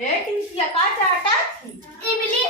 ए टिंकिया का चाटा थी? इमली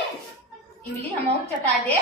इमली हम चटा दे।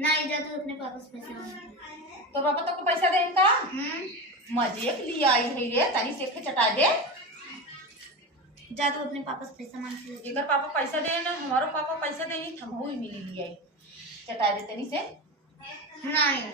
नहीं जा तू अपने पापा से पैसे मांग। तो पापा तो को पैसा देंगे मजे के लिए आई है रे तनी से चटा दे। जा तू अपने पापा से पैसा मांग ले। इधर पापा पैसा दे ना हमारो पापा पैसा दे हम हो इमली लिए आई चटा दे तनी से। नहीं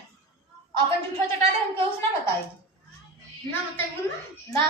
अपन झूठा चटा दे हमके उसने बताई ना बताइए ना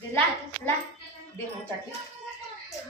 दे ला ला देखो चटनी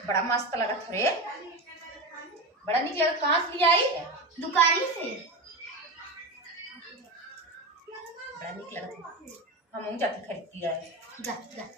बड़ा मस्त लगा थे रे बड़ा निक लगा। कहाँ से ले आई है? दुकानी से। बड़ा निक लगा था हम जाके खरीदती है। जा जा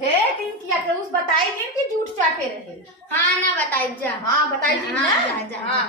हे टिंकिया के उस बताई दिन कि झूठ चाटे रहे। हाँ ना बताई जा। हाँ बताई दिन ना। जा जा हाँ।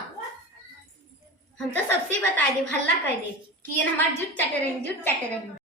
हम तो सबसे बता दे हल्ला कर दे कि ये हमारे जूट चटे रहेंगे जूट चटे रहेंगे।